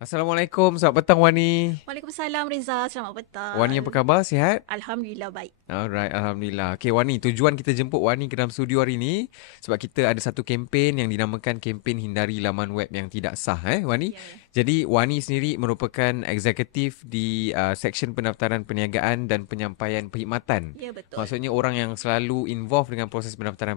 Assalamualaikum, selamat petang Wani. Waalaikumsalam Reza, selamat Wani petang. apa khabar? Sihat? Alhamdulillah baik. Alright, Alhamdulillah. Okay Wani, tujuan kita jemput Wani ke dalam studio hari ni sebab kita ada satu kempen yang dinamakan kempen hindari laman web yang tidak sah Wani. Ya, ya. Jadi Wani sendiri merupakan eksekutif di seksyen pendaftaran perniagaan dan penyampaian perkhidmatan. Ya, betul. Maksudnya orang yang selalu involved dengan proses pendaftaran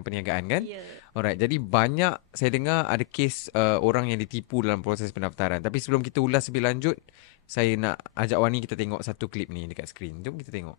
perniagaan kan? Ya. Alright, jadi banyak saya dengar ada kes orang yang ditipu dalam proses pendaftaran. Tapi sebelum kita ulas lebih lanjut, saya nak ajak Wani kita tengok satu klip ni dekat skrin. Jom kita tengok.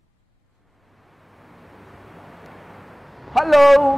Halo,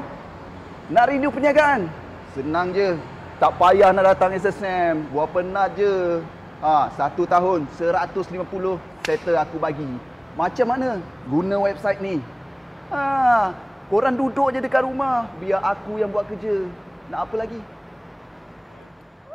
nak renew perniagaan? Senang je. Tak payah nak datang SSM. Buat penat je. 1 tahun, 150 settle aku bagi. Macam mana? Guna website ni. Korang duduk je dekat rumah. Biar aku yang buat kerja. Nak apa lagi?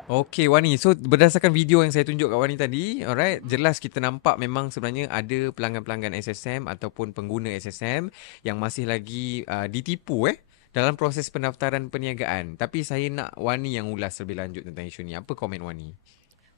Okey Wani, so berdasarkan video yang saya tunjuk kat Wani tadi, alright, jelas kita nampak memang sebenarnya ada pelanggan-pelanggan SSM ataupun pengguna SSM yang masih lagi ditipu dalam proses pendaftaran perniagaan. Tapi saya nak Wani yang ulas lebih lanjut tentang isu ni. Apa komen Wani?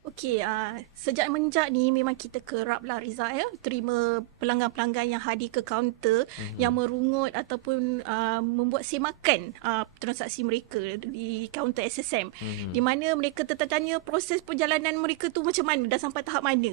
Okey, sejak menjak ni memang kita kerap lah Reza terima pelanggan-pelanggan yang hadir ke kaunter yang merungut ataupun membuat semakan transaksi mereka di kaunter SSM. Di mana mereka tertanya proses perjalanan mereka tu macam mana, dah sampai tahap mana.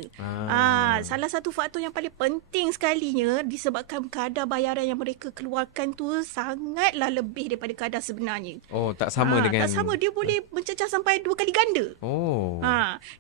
Salah satu faktor yang paling penting sekalinya disebabkan kadar bayaran yang mereka keluarkan tu sangatlah lebih daripada kadar sebenarnya. Oh, tak sama dengan... Tak sama, dia boleh mencecah sampai 2 kali ganda. Oh.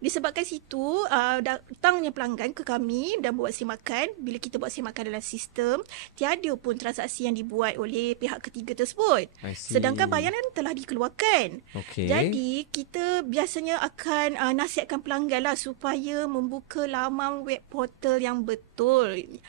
Disebabkan situ datangnya pelanggan ke kami dan buat semakan. Bila kita buat semakan dalam sistem, tiada pun transaksi yang dibuat oleh pihak ketiga tersebut. Sedangkan bayaran telah dikeluarkan. Okay. Jadi kita biasanya akan nasihatkan pelanggan lah supaya membuka laman web portal yang betul. Di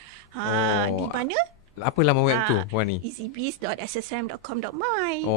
mana? Apa laman web tu Wani? easybiz.ssm.com.my.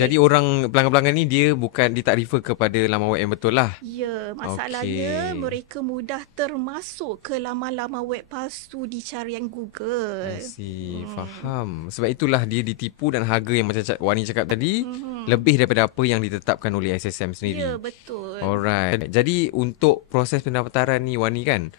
Jadi orang pelanggan-pelanggan ni dia tak refer kepada laman web yang betul lah. Ya, masalahnya mereka mudah termasuk ke laman-laman web palsu di carian Google. I see, faham. Sebab itulah dia ditipu dan harga yang macam Wani cakap tadi lebih daripada apa yang ditetapkan oleh SSM sendiri. Ya, betul. Alright. Jadi untuk proses pendaftaran ni Wani kan,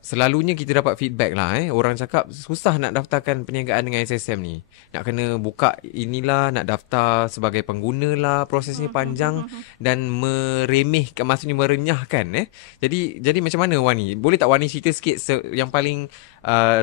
selalunya kita dapat feedback lah orang cakap susah nak daftarkan perniagaan dengan SSM ni. Nak kena buka inilah, nak daftar sebagai pengguna lah, prosesnya panjang dan meremehkan, maksudnya merenyahkan Jadi macam mana Wani? Boleh tak Wani cerita sikit yang paling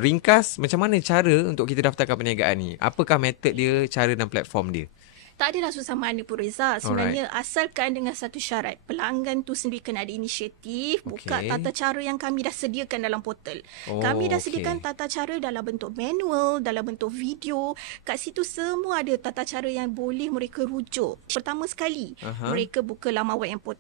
ringkas macam mana cara untuk kita daftarkan perniagaan ni? Apakah metod dia, cara dan platform dia? Tak adalah susah mana pun Reza. Sebenarnya asalkan dengan satu syarat. Pelanggan tu sendiri kena ada inisiatif. Buka tata cara yang kami dah sediakan dalam portal. Kami dah sediakan tata cara dalam bentuk manual, dalam bentuk video. Kat situ semua ada tata cara yang boleh mereka rujuk. Pertama sekali, mereka buka laman web yang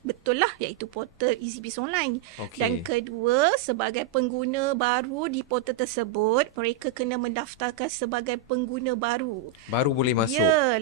betul lah, iaitu portal EasyBiz Online. Dan kedua, sebagai pengguna baru di portal tersebut, mereka kena mendaftarkan sebagai pengguna baru. Baru boleh masuk? Ya,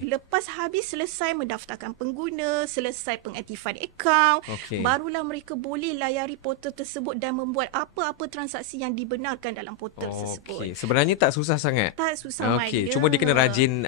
lepas habis selesai mendaftarkan pengguna, selesai pengaktifan akaun, barulah mereka boleh layari portal tersebut dan membuat apa-apa transaksi yang dibenarkan dalam portal tersebut. Sebenarnya tak susah sangat? Tak susah Maya. Cuma dia kena rajin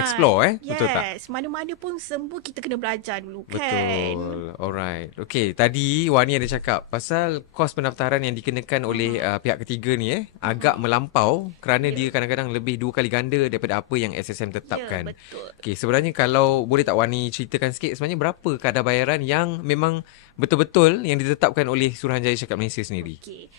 explore betul tak? Yes, mana-mana pun semua kita kena belajar dulu kan. Betul. Alright. Okay, tadi Wani ada cakap pasal kos pendaftaran yang dikenakan oleh pihak ketiga ni agak melampau kerana dia kadang-kadang lebih 2 kali ganda daripada apa yang SSM tetapkan. Betul. Okey, sebenarnya kalau boleh tak Wani ceritakan sikit sebenarnya berapa kadar bayaran yang memang betul-betul yang ditetapkan oleh Suruhanjaya Syarikat Malaysia sendiri? Okey.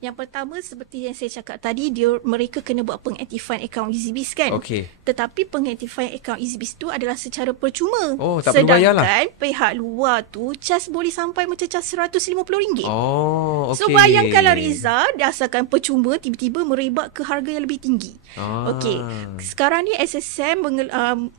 Yang pertama seperti yang saya cakap tadi, mereka kena buat pengaktifan akaun EasyBiz kan. Okey. Tetapi pengaktifan akaun EasyBiz tu adalah secara percuma. Oh, tak perlu bayar lah. Sedangkan pihak luar tu cas boleh sampai mencecah RM150. Oh, okey. So bayangkanlah Riza, dasarkan percuma tiba-tiba merebak ke harga yang lebih tinggi. Okey. Sekarang ni SSM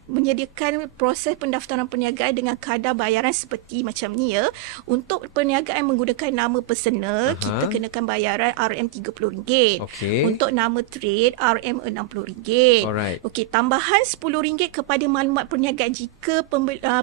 menyediakan proses pendaftaran perniagaan dengan kadar bayaran seperti macam ni Untuk perniagaan menggunakan nama personal, kita kenakan bayaran RM30. Untuk nama trade, RM60. Okey, tambahan RM10 kepada maklumat perniagaan jika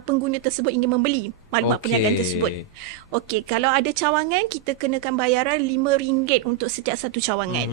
pengguna tersebut ingin membeli maklumat perniagaan tersebut. Okey, kalau ada cawangan, kita kenakan bayaran RM5 untuk setiap satu cawangan.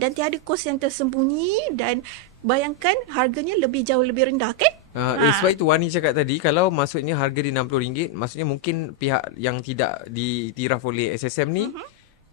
Dan tiada kos yang tersembunyi dan bayangkan harganya jauh lebih rendah kan? Sebab itu Wani cakap tadi, kalau maksudnya harga dia RM60, maksudnya mungkin pihak yang tidak diiktiraf oleh SSM ni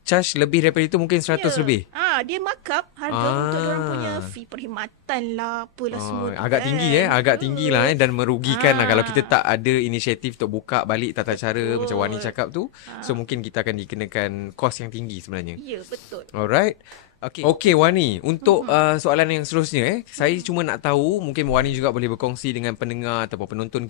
charge lebih daripada itu, mungkin 100 lebih. Dia markup harga untuk diorang punya fee perkhidmatan lah, apalah semua tu agak kan. tinggi agak tinggi lah dan merugikan lah kalau kita tak ada inisiatif untuk buka balik tata cara macam Wani cakap tu. So mungkin kita akan dikenakan kos yang tinggi sebenarnya. Ya, betul. Alright. Okey Wani, untuk soalan yang seterusnya saya cuma nak tahu, mungkin Wani juga boleh berkongsi dengan pendengar ataupun penonton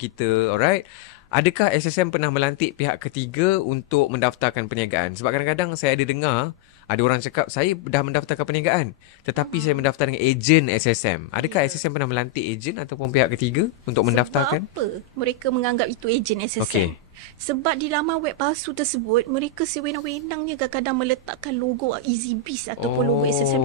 kita. Alright. Adakah SSM pernah melantik pihak ketiga untuk mendaftarkan perniagaan? Sebab kadang-kadang saya ada dengar ada orang cakap saya dah mendaftarkan perniagaan tetapi saya mendaftar dengan ejen SSM. Adakah SSM pernah melantik ejen ataupun pihak ketiga untuk mendaftarkan? Sebab apa mereka menganggap itu ejen SSM? Sebab di laman web palsu tersebut, mereka sewenang-wenangnya kadang-kadang meletakkan logo EasyBiz ataupun logo SSM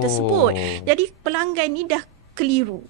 tersebut. Jadi pelanggan ni dah keliru.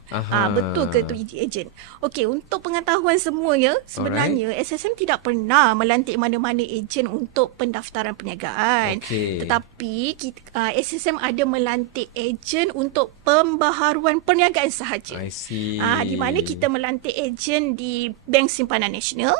Betul ke itu ejen? Okey, untuk pengetahuan semuanya, sebenarnya SSM tidak pernah melantik mana-mana ejen untuk pendaftaran perniagaan. Tetapi SSM ada melantik ejen untuk pembaharuan perniagaan sahaja. I see. Di mana kita melantik ejen di Bank Simpanan Nasional,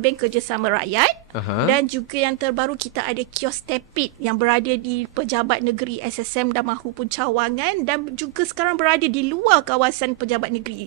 Bank Kerjasama Rakyat, dan juga yang terbaru kita ada kios Tepit yang berada di Pejabat Negeri SSM dan mahupun cawangan, dan juga sekarang berada di luar kawasan pejabat negeri.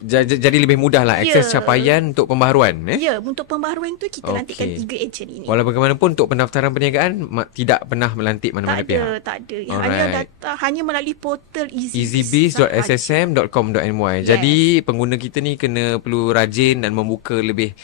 Jadi lebih mudah lah akses capaian untuk pembaharuan. Ya, untuk pembaharuan tu kita lantikkan 3 ejen ini. Walau bagaimanapun untuk pendaftaran perniagaan tidak pernah melantik mana-mana pihak. Tak ada. Hanya melalui portal easybiz.ssm.com.my. Jadi pengguna kita ni perlu rajin dan membuka lebih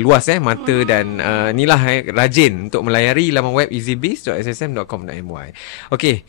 luas mata dan inilah rajin untuk melayari laman web easybiz.ssm.com.my. Okey,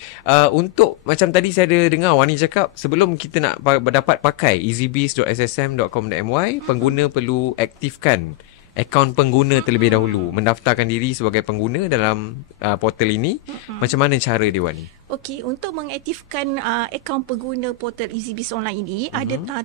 untuk macam tadi saya ada dengar Wani cakap, sebelum kita nak dapat pakai easybiz.ssm.com.my, pengguna perlu aktifkan akaun pengguna terlebih dahulu, mendaftarkan diri sebagai pengguna dalam portal ini. Macam mana cara dia, Wani? Okey, untuk mengaktifkan akaun pengguna portal EasyBiz online ini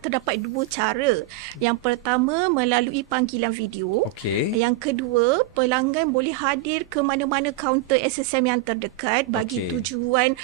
terdapat 2 cara. Yang pertama melalui panggilan video. Yang kedua, pelanggan boleh hadir ke mana-mana kaunter SSM yang terdekat bagi tujuan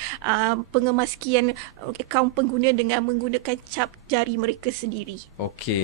pengemaskian akaun pengguna dengan menggunakan cap jari mereka sendiri.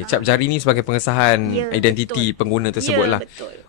Cap jari ni sebagai pengesahan identiti pengguna tersebut lah.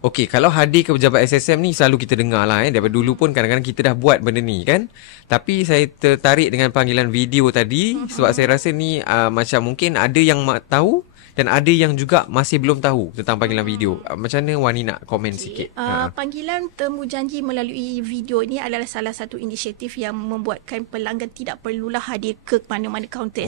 Okey, kalau hadir ke pejabat SSM ni selalu kita dengar lah daripada dulu pun kadang-kadang kita dah buat benda ni kan. Tapi saya tertarik dengan panggilan video tadi sebab saya rasa ni macam mungkin ada yang tahu dan ada yang juga masih belum tahu tentang panggilan video. Macam mana Wani nak komen sikit? Panggilan temu janji melalui video ini adalah salah satu inisiatif yang membuatkan pelanggan tidak perlulah hadir ke mana-mana kaunter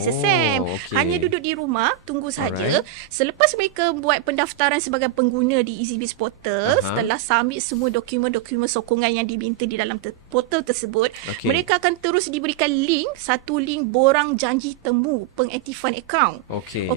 SSM. Hanya duduk di rumah, tunggu saja. Selepas mereka buat pendaftaran sebagai pengguna di EasyBiz portal, setelah submit semua dokumen-dokumen sokongan yang diminta di dalam portal tersebut, mereka akan terus diberikan satu link borang janji temu pengaktifan akaun.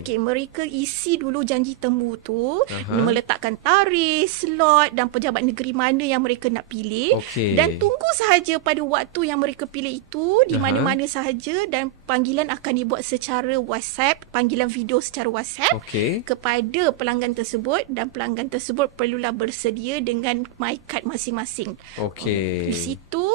Mereka isi dulu janji temu tu, meletakkan tarikh, slot dan pejabat negeri mana yang mereka nak pilih, dan tunggu sahaja pada waktu yang mereka pilih itu di mana-mana sahaja, dan panggilan akan dibuat secara WhatsApp, panggilan video secara WhatsApp kepada pelanggan tersebut, dan pelanggan tersebut perlulah bersedia dengan MyCard masing-masing. Di situ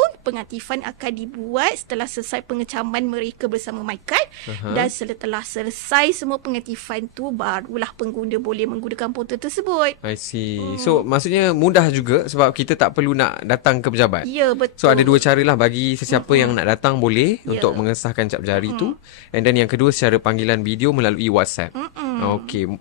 pengaktifan akan dibuat setelah selesai pengecaman mereka bersama MyCard, dan setelah selesai semua pengaktifan tu barulah pengguna boleh menggunakan portal tersebut. I see. So maksudnya mudah juga sebab kita tak perlu nak datang ke pejabat. Ya, betul. So ada 2 cara lah bagi sesiapa yang nak datang boleh untuk mengesahkan cap jari tu. And then yang kedua secara panggilan video melalui WhatsApp.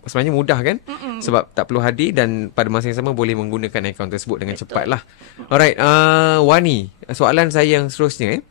Sebenarnya mudah kan? Sebab tak perlu hadir dan pada masa yang sama boleh menggunakan akaun tersebut dengan cepat lah. Alright, Wani, soalan saya yang seterusnya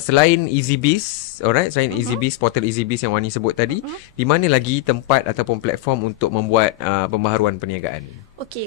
selain EasyBiz, selain EasyBiz, portal EasyBiz yang Wani sebut tadi, di mana lagi tempat ataupun platform untuk membuat pembaharuan perniagaan?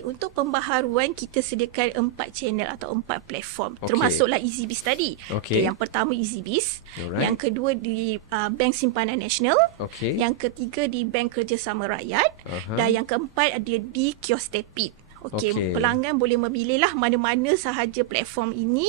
Untuk pembaharuan kita sediakan 4 channel atau 4 platform, termasuklah EasyBiz tadi. Yang pertama EasyBiz, yang kedua di Bank Simpanan Nasional, yang ketiga di Bank Kerjasama Rakyat, dan yang keempat ada di kios Tepit. Okey, pelanggan boleh memilihlah mana-mana sahaja platform ini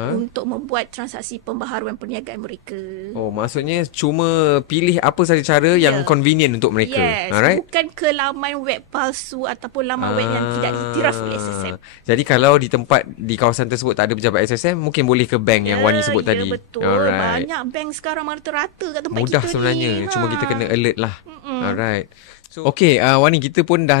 untuk membuat transaksi pembaharuan perniagaan mereka. Oh, maksudnya cuma pilih apa saja cara yang convenient untuk mereka. Yes, alright? Bukan ke laman web palsu ataupun laman web yang tidak diiktiraf oleh SSM. Jadi kalau di tempat di kawasan tersebut tak ada pejabat SSM, mungkin boleh ke bank yang Wani sebut tadi. Betul. Alright. Banyak bank sekarang merata-rata kat tempat Mudah kita sebenarnya. ni. Cuma kita kena alert lah. Alright. So, okay, Wani, kita pun dah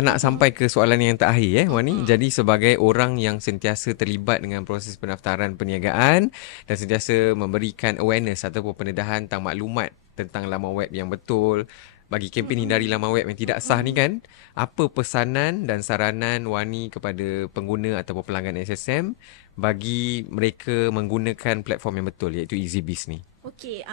nak sampai ke soalan yang terakhir Wani. Jadi sebagai orang yang sentiasa terlibat dengan proses pendaftaran perniagaan dan sentiasa memberikan awareness ataupun pendedahan tentang maklumat tentang laman web yang betul, bagi kempen hindari laman web yang tidak sah ni kan, apa pesanan dan saranan Wani kepada pengguna ataupun pelanggan SSM bagi mereka menggunakan platform yang betul, iaitu EasyBiz ni? Okey,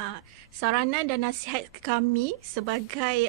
saranan dan nasihat kami sebagai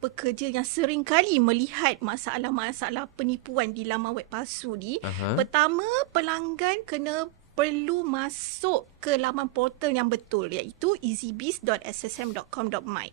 pekerja yang sering kali melihat masalah-masalah penipuan di laman web palsu ni. Pertama, pelanggan kena perlu masuk ke laman portal yang betul, iaitu easybiz.ssm.com.my.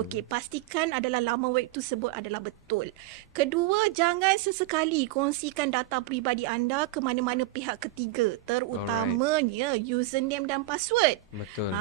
Okey, pastikan adalah laman web tersebut adalah betul. Kedua, jangan sesekali kongsikan data peribadi anda ke mana-mana pihak ketiga, terutamanya username dan password. Betul.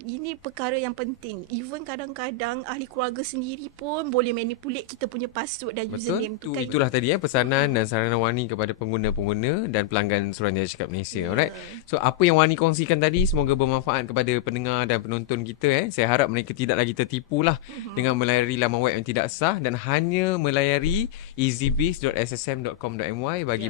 Ini perkara yang penting. Even kadang-kadang ahli keluarga sendiri pun boleh manipulate kita punya password dan username tu. Itulah tadi pesanan dan saranan Wani kepada pengguna-pengguna dan pelanggan Suruhanjaya Cakap Malaysia. Alright. So apa yang Wani kongsikan tadi semoga bermanfaat kepada pendengar dan penonton kita. Saya harap mereka tidak lagi tertipu lah dengan melayari laman web yang tidak sah dan hanya melayari easybiz.ssm.com.my bagi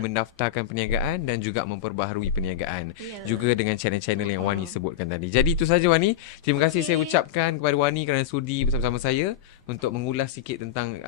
mendaftarkan perniagaan dan juga memperbaharui perniagaan. Juga dengan channel-channel yang Wani sebutkan tadi. Jadi itu saja Wani. Terima kasih saya ucapkan kepada Wani kerana sudi bersama-sama saya untuk mengulas sikit tentang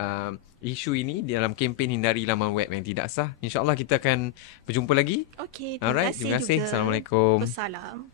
isu ini di dalam kempen hindari laman web yang tidak sah. InsyaAllah kita akan berjumpa lagi. Okey, terima kasih. Assalamualaikum. Wassalam.